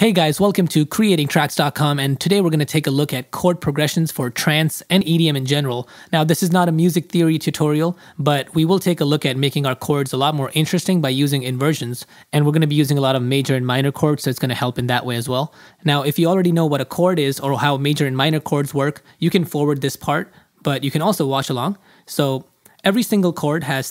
Hey guys, welcome to creatingtracks.com, and today we're going to take a look at chord progressions for trance and EDM in general. Now, this is not a music theory tutorial, but we will take a look at making our chords a lot more interesting by using inversions, and we're going to be using a lot of major and minor chords, so it's going to help in that way as well. Now, if you already know what a chord is or how major and minor chords work, you can forward this part, but you can also watch along. So every single chord has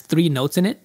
3 notes in it,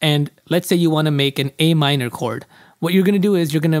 and let's say you want to make an A minor chord. What you're going to do is you're going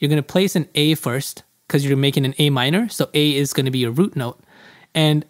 to place an A first because you're making an A minor. So A is going to be your root note. And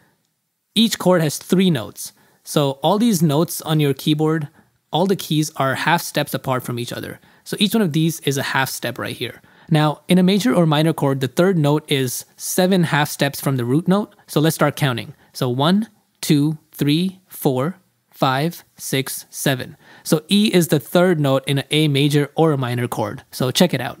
each chord has 3 notes. So all these notes on your keyboard, all the keys are half steps apart from each other. So each one of these is a half step right here. Now, in a major or minor chord, the 3rd note is 7 half steps from the root note. So let's start counting. So 1, 2, 3, 4, 5, 6, 7. So E is the 3rd note in an A major or a minor chord. So check it out.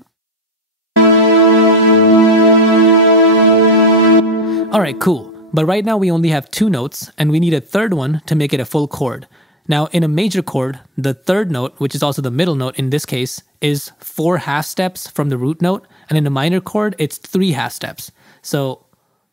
Alright, cool. But right now we only have 2 notes, and we need a 3rd one to make it a full chord. Now, in a major chord, the 3rd note, which is also the middle note in this case, is 4 half steps from the root note, and in a minor chord, it's 3 half steps. So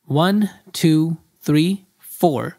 1, 2, 3, 4,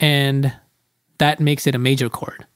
and that makes it a major chord.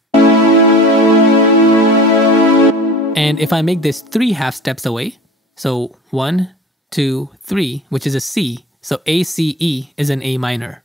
And if I make this 3 half steps away, so 1, 2, 3, which is a C, so A, C, E is an A minor.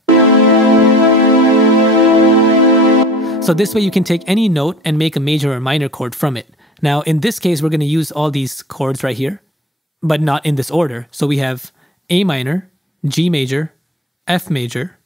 So this way you can take any note and make a major or minor chord from it. Now in this case, we're going to use all these chords right here, but not in this order. So we have A minor, G major, F major,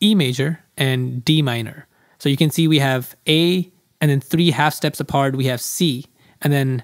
E major, and D minor. So you can see we have A, and then 3 half steps apart, we have C, and then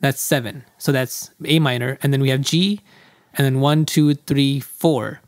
that's 7. So that's A minor, and then we have G, and then 1, 2, 3, 4,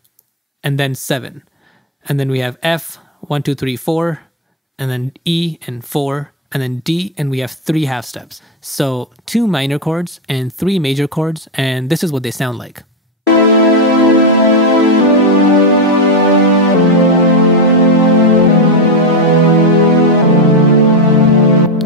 and then 7. And then we have F, 1, 2, 3, 4, and then E, and 4, and then D, and we have 3 half steps. So 2 minor chords and 3 major chords, and this is what they sound like.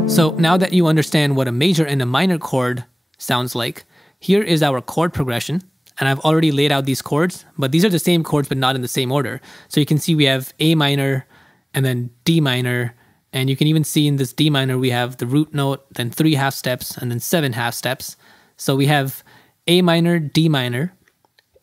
So now that you understand what a major and a minor chord sounds like, here is our chord progression. And I've already laid out these chords, but these are the same chords, but not in the same order. So you can see we have A minor and then D minor. And you can even see in this D minor, we have the root note, then 3 half steps, and then 7 half steps. So we have A minor, D minor,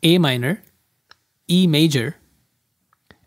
A minor, E major,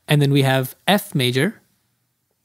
and then we have F major,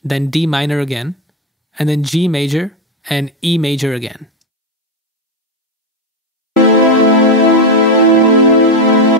then D minor again, and then G major and E major again.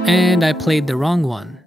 And I played the wrong one.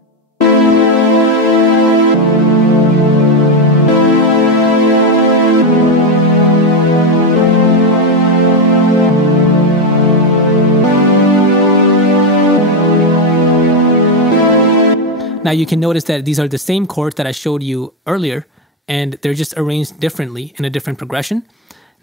Now you can notice that these are the same chords that I showed you earlier, and they're just arranged differently in a different progression.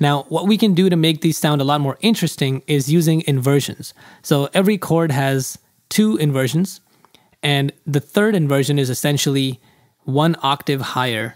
Now, what we can do to make these sound a lot more interesting is using inversions. So every chord has 2 inversions, and the 3rd inversion is essentially 1 octave higher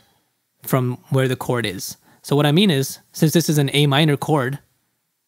from where the chord is. So what I mean is, since this is an A minor chord,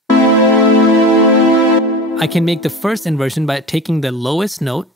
I can make the first inversion by taking the lowest note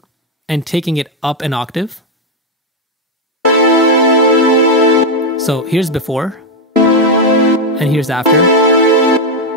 and taking it up an octave. So here's before, and here's after.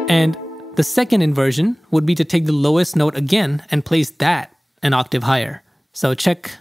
And the second inversion would be to take the lowest note again and place that an octave higher. So check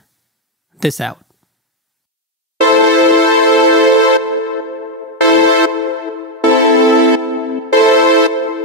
this out.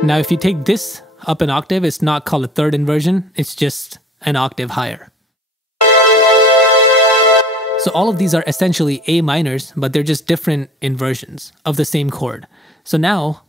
Now if you take this up an octave, it's not called a 3rd inversion, it's just an octave higher. So all of these are essentially A minors, but they're just different inversions of the same chord. So now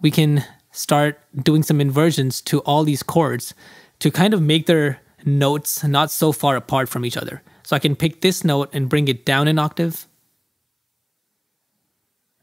we can start doing some inversions to all these chords to kind of make their notes not so far apart from each other. So I can pick this note and bring it down an octave.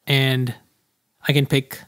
And I can pick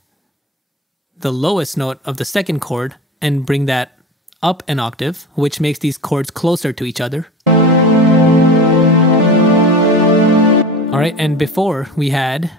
the lowest note of the second chord and bring that up an octave, which makes these chords closer to each other. All right, and before we had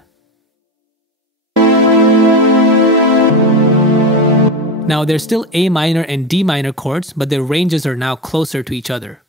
Now there's still A minor and D minor chords, but their ranges are now closer to each other.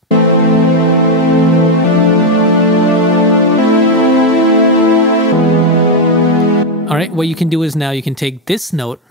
All right, what you can do is now you can take this note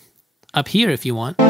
up here if you want. All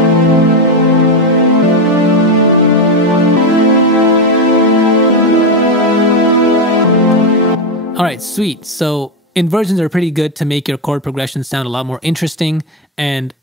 right, sweet. So inversions are pretty good to make your chord progressions sound a lot more interesting, and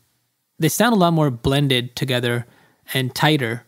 they sound a lot more blended together and tighter.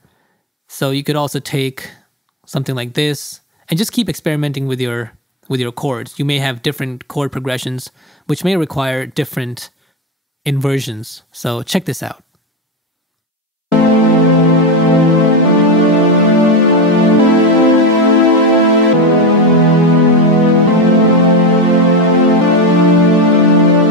So you could also take something like this and just keep experimenting with your chords. You may have different chord progressions, which may require different inversions. So check this out.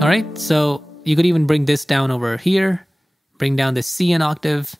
All right, so you could even bring this down over here, bring down the C an octave,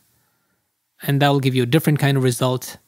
and that will give you a different kind of result.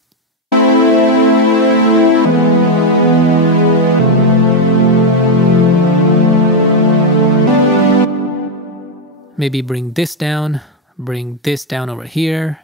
Maybe bring this down over here.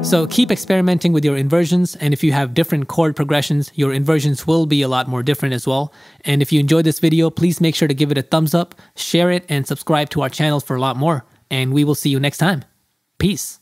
So keep experimenting with your inversions, and if you have different chord progressions, your inversions will be a lot more different as well. And if you enjoyed this video, please make sure to give it a thumbs up, share it, and subscribe to our channel for a lot more. And we will see you next time. Peace.